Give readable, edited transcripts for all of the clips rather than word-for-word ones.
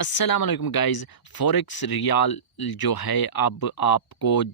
अस्सलाम वालेकुम guys. Forex riyal जो है अब आपको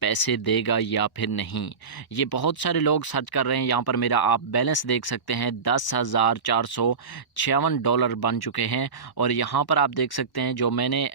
पैसे देगा या फिर नहीं, ये बहुत सारे लोग सर्च कर रहे हैं। यहाँ पर मेरा आप बैलेंस देख सकते हैं, $10,456 बन चुके हैं। और यहाँ पर आप देख सकते हैं जो मैंने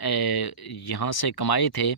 यहाँ से कमाए थे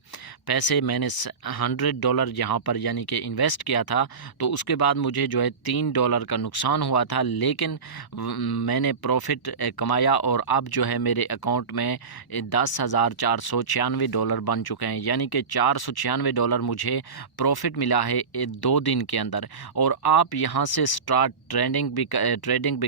पैसे, मैंने $100 यहाँ पर यानी कि इन्वेस्ट किया था। तो उसके बाद मुझे जो है $3 का नुकसान हुआ था, लेकिन मैंने प्रॉफिट कमाया और अब जो है मेरे अकाउंट में $10,496 बन चुके हैं, यानी कि $496 मुझे प्रॉफिट मिला है 2 दिन के अंदर। और आप यहां से स्टार्ट ट्रेडिंग भी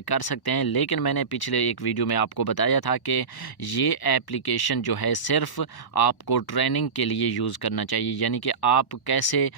कर सकते हैं, लेकिन मैंने पिछले एक वीडियो में आपको बताया था कि ये एप्लीकेशन जो है सिर्फ आपको ट्रेनिंग के लिए यूज़ करना चाहिए, यानी कि आप कैसे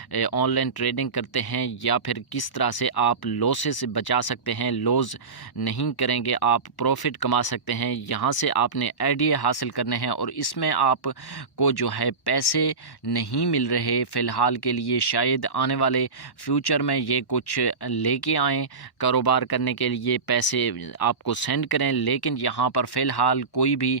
ऑनलाइन ट्रेडिंग करते हैं या फिर किस तरह से आप लॉसेस से बचा सकते हैं, लॉस नहीं करेंगे, आप प्रॉफिट कमा सकते हैं। यहाँ से आपने आइडिया हासिल करने हैं और इसमें आपको जो है पैसे नहीं मिल रहे फ़िलहाल के लिए, शायद आने वाले फ्यूचर में ये कुछ लेके आएँ कारोबार करने के लिए, पैसे आपको सेंड करें, लेकिन यहाँ पर फ़िलहाल कोई भी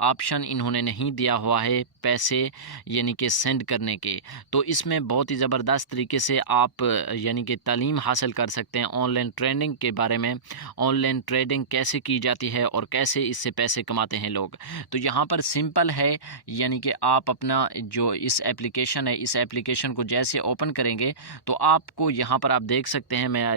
ऑप्शन इन्होंने नहीं दिया हुआ है पैसे यानी कि सेंड करने के। तो इसमें बहुत ही ज़बरदस्त तरीके से आप यानी कि तालीम हासिल कर सकते हैं ऑनलाइन ट्रेडिंग के बारे में, ऑनलाइन ट्रेडिंग कैसे की जाती है और कैसे इससे पैसे कमाते हैं लोग। तो यहाँ पर सिंपल है, यानी कि आप अपना जो इस एप्लीकेशन है, इस एप्लीकेशन को जैसे ओपन करेंगे तो आपको यहाँ पर आप देख सकते हैं, मैं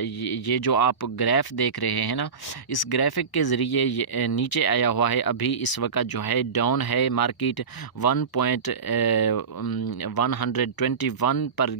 ये जो आप ग्राफ देख रहे हैं ना, इस ग्राफिक के ज़रिए ये नीचे आया हुआ है। अभी इस वक्त जो है डाउन है, मार्केट 1.121 पर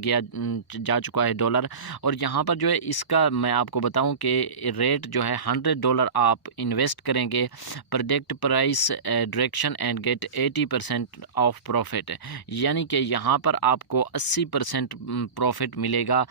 जा चुका है डॉलर। और यहाँ पर जो है इसका मैं आपको बताऊं कि रेट जो है $100 आप इन्वेस्ट करेंगे, predict price direction and get 80% of profit, यानी कि यहाँ पर आपको 80% प्रॉफिट मिलेगा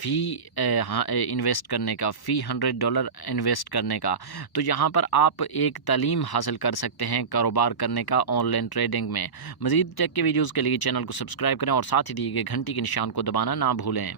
फ़ी इन्वेस्ट करने का, फ़ी $100 इन्वेस्ट करने का। तो यहाँ पर आप एक तालीम हासिल कर सकते हैं कारोबार करने का ऑनलाइन ट्रेडिंग में। मज़ीद टेक के वीडियोज़ के लिए चैनल को सब्सक्राइब करें और साथ ही दिए गए घंटी के निशान को दबाना ना भूलें।